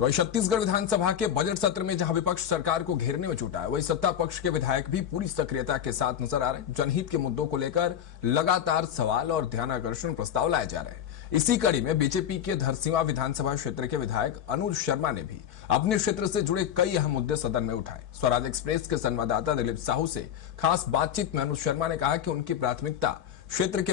तो वही छत्तीसगढ़ विधानसभा के बजट सत्र में जहां विपक्ष सरकार को घेरने में जुटा है, वही सत्ता पक्ष के विधायक भी पूरी सक्रियता के साथ नजर आ रहे हैं। जनहित के मुद्दों को लेकर लगातार सवाल और ध्यानाकर्षण प्रस्ताव लाए जा रहे हैं। इसी कड़ी में बीजेपी के धरसींवा विधानसभा क्षेत्र के विधायक अनुज शर्मा ने भी अपने क्षेत्र से जुड़े कई अहम मुद्दे सदन में उठाए। स्वराज एक्सप्रेस के संवाददाता दिलीप साहू से खास बातचीत में अनुज शर्मा ने कहा कि उनकी प्राथमिकता क्षेत्र के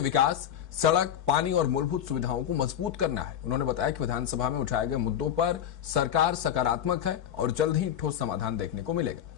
विकास, सड़क, पानी और मूलभूत सुविधाओं को मजबूत करना है। उन्होंने बताया कि विधानसभा में उठाए गए मुद्दों पर सरकार सकारात्मक है और जल्द ही ठोस समाधान देखने को मिलेगा।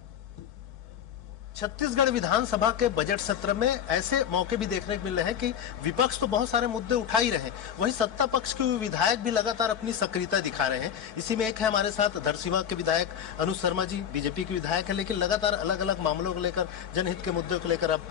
छत्तीसगढ़ विधानसभा के बजट सत्र में ऐसे मौके भी देखने को मिल रहे हैं कि विपक्ष तो बहुत सारे मुद्दे उठा ही रहे हैं, वहीं सत्ता पक्ष के विधायक भी लगातार अपनी सक्रियता दिखा रहे हैं। इसी में एक है हमारे साथ धरसींवा के विधायक अनुज शर्मा जी, बीजेपी के विधायक है, लेकिन लगातार अलग अलग मामलों को लेकर, जनहित के मुद्दे को लेकर अब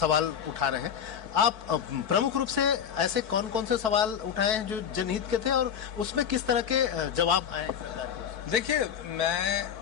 सवाल उठा रहे हैं। आप प्रमुख रूप से ऐसे कौन कौन से सवाल उठाए हैं जो जनहित के थे और उसमें किस तरह के जवाब आए सरकार के? देखिए, मैं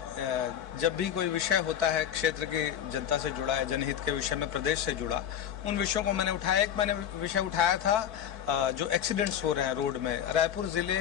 जब भी कोई विषय होता है क्षेत्र की जनता से जुड़ा है, जनहित के विषय में प्रदेश से जुड़ा, उन विषयों को मैंने उठाया। एक मैंने विषय उठाया था जो एक्सीडेंट्स हो रहे हैं रोड में। रायपुर जिले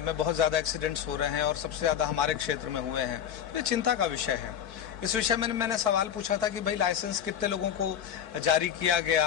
में बहुत ज़्यादा एक्सीडेंट्स हो रहे हैं और सबसे ज़्यादा हमारे क्षेत्र में हुए हैं। ये चिंता का विषय है। इस विषय में मैंने सवाल पूछा था कि भाई लाइसेंस कितने लोगों को जारी किया गया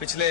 पिछले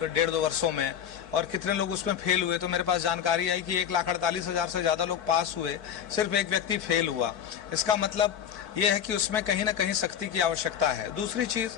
1.5-2 वर्षों में और कितने लोग उसमें फेल हुए। तो मेरे पास जानकारी आई कि 1,48,000 से ज़्यादा लोग पास हुए, सिर्फ एक व्यक्ति फेल हुआ। इसका मतलब ये है कि उसमें कहीं ना कहीं सख्ती की आवश्यकता है। दूसरी चीज़,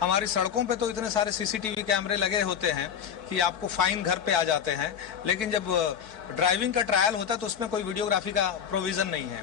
हमारी सड़कों पे तो इतने सारे सीसीटीवी कैमरे लगे होते हैं कि आपको फाइन घर पे आ जाते हैं, लेकिन जब ड्राइविंग का ट्रायल होता है तो उसमें कोई वीडियोग्राफी का प्रोविज़न नहीं है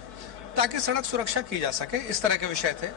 ताकि सड़क सुरक्षा की जा सके। इस तरह के विषय थे।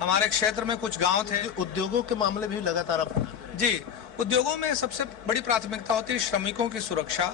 हमारे क्षेत्र में कुछ गांव थे। उद्योगों के मामले भी लगातार आप जी, उद्योगों में सबसे बड़ी प्राथमिकता होती है श्रमिकों की सुरक्षा,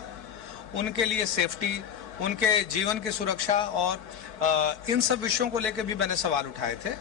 उनके लिए सेफ्टी, उनके जीवन की सुरक्षा, और इन सब विषयों को लेकर भी मैंने सवाल उठाए थे।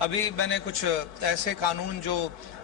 अभी मैंने कुछ ऐसे कानून जो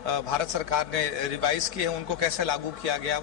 भारत सरकार ने रिवाइज किए हैं उनको कैसे लागू किया गया,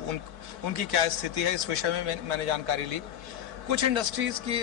उनकी क्या स्थिति है, इस विषय में मैंने जानकारी ली। कुछ इंडस्ट्रीज की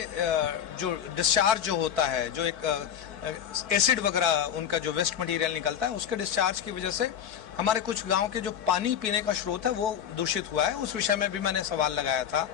जो डिस्चार्ज जो होता है, जो एक एसिड वगैरह उनका जो वेस्ट मटेरियल निकलता है, उसके डिस्चार्ज की वजह से हमारे कुछ गांव के जो पानी पीने का स्रोत है वो दूषित हुआ है। उस विषय में भी मैंने सवाल लगाया था।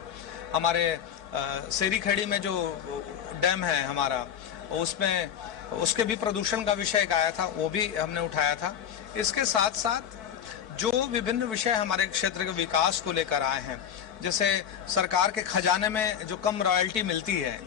हमारे सेरी खेड़ी में जो डैम है हमारा, उसमें उसके भी प्रदूषण का विषय एक आया था, वो भी हमने उठाया था। इसके साथ साथ जो विभिन्न विषय हमारे क्षेत्र के विकास को लेकर आए हैं, जैसे सरकार के खजाने में जो कम रॉयल्टी मिलती है,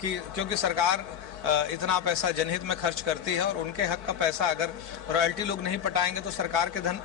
कि क्योंकि सरकार इतना पैसा जनहित में खर्च करती है और उनके हक का पैसा अगर रॉयल्टी लोग नहीं पटाएंगे तो सरकार के धन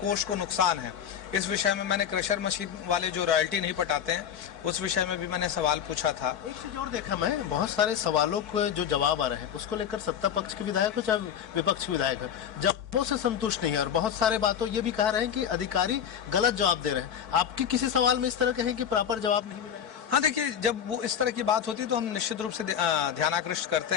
कोष को नुकसान है। इस विषय में मैंने क्रेशर मशीन वाले जो रॉयल्टी नहीं पटाते हैं उस विषय में भी मैंने सवाल पूछा था। एक चीज और देखा मैं, बहुत सारे सवालों को जो जवाब आ रहे हैं उसको लेकर सत्ता पक्ष के विधायक हो चाहे विपक्ष के विधायक हो, जवाबों से संतुष्ट नहीं है और बहुत सारे बातों ये भी कह रहे हैं कि अधिकारी गलत जवाब दे रहे हैं। आपकी किसी सवाल में इस तरह के हैं कि प्रॉपर जवाब नहीं मिला? हाँ, देखिए, जब वो इस तरह की बात होती है तो हम निश्चित रूप से ध्यानाकृष्ट करते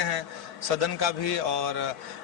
हैं सदन का भी, और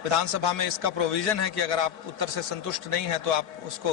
विधानसभा में इसका प्रोविजन है कि अगर आप उत्तर से संतुष्ट नहीं हैं तो आप उसको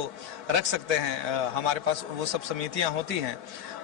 रख सकते हैं। हमारे पास वो सब समितियां होती हैं।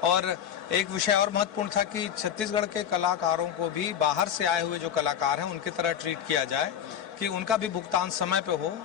और एक विषय और महत्वपूर्ण था कि छत्तीसगढ़ के कलाकारों को भी बाहर से आए हुए जो कलाकार हैं उनकी तरह ट्रीट किया जाए, कि उनका भी भुगतान समय पे हो।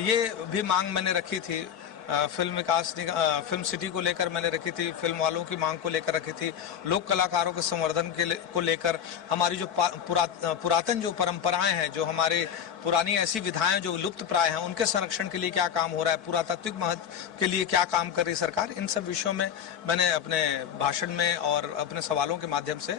ये भी मांग मैंने रखी थी। फिल्म सिटी को लेकर मैंने रखी थी, फिल्म वालों की मांग को लेकर रखी थी, लोक कलाकारों के संवर्धन को लेकर, हमारी जो पुरातन जो परंपराएं हैं, जो हमारे पुरानी ऐसी विधाएं जो लुप्त प्राय हैं, उनके संरक्षण के लिए क्या काम हो रहा है, पुरातात्विक महत्व के लिए क्या काम कर रही सरकार, इन सब विषयों में मैंने अपने भाषण में और अपने सवालों के माध्यम से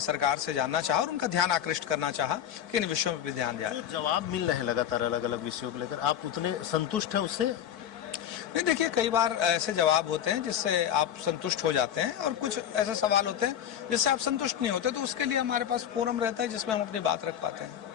सरकार से जानना चाहा और उनका ध्यान आकृष्ट करना चाहा कि इन विषयों में भी ध्यान दिया। जवाब मिल रहे हैं लगातार अलग अलग विषयों को लेकर, आप उतने संतुष्ट हैं उससे? नहीं, देखिए, कई बार ऐसे जवाब होते हैं जिससे आप संतुष्ट हो जाते हैं और कुछ ऐसे सवाल होते हैं जिससे आप संतुष्ट नहीं होते, तो उसके लिए हमारे पास फोरम रहता है जिसमें हम अपनी बात रख पाते हैं।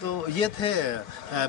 तो ये थे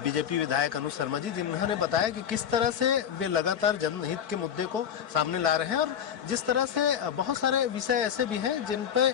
बीजेपी विधायक अनुज शर्मा जी, जिन्होंने बताया कि किस तरह से वे लगातार जनहित के मुद्दे को सामने ला रहे हैं और जिस तरह से बहुत सारे विषय ऐसे भी हैं जिन पे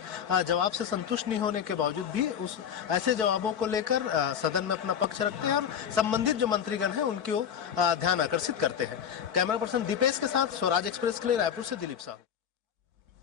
जवाब से संतुष्ट नहीं होने के बावजूद भी उस ऐसे जवाबों को लेकर सदन में अपना पक्ष रखते हैं और संबंधित जो मंत्रीगण हैं उनकी ध्यान आकर्षित करते हैं। कैमरा पर्सन दीपेश के साथ स्वराज एक्सप्रेस के लिए रायपुर से दिलीप साहू।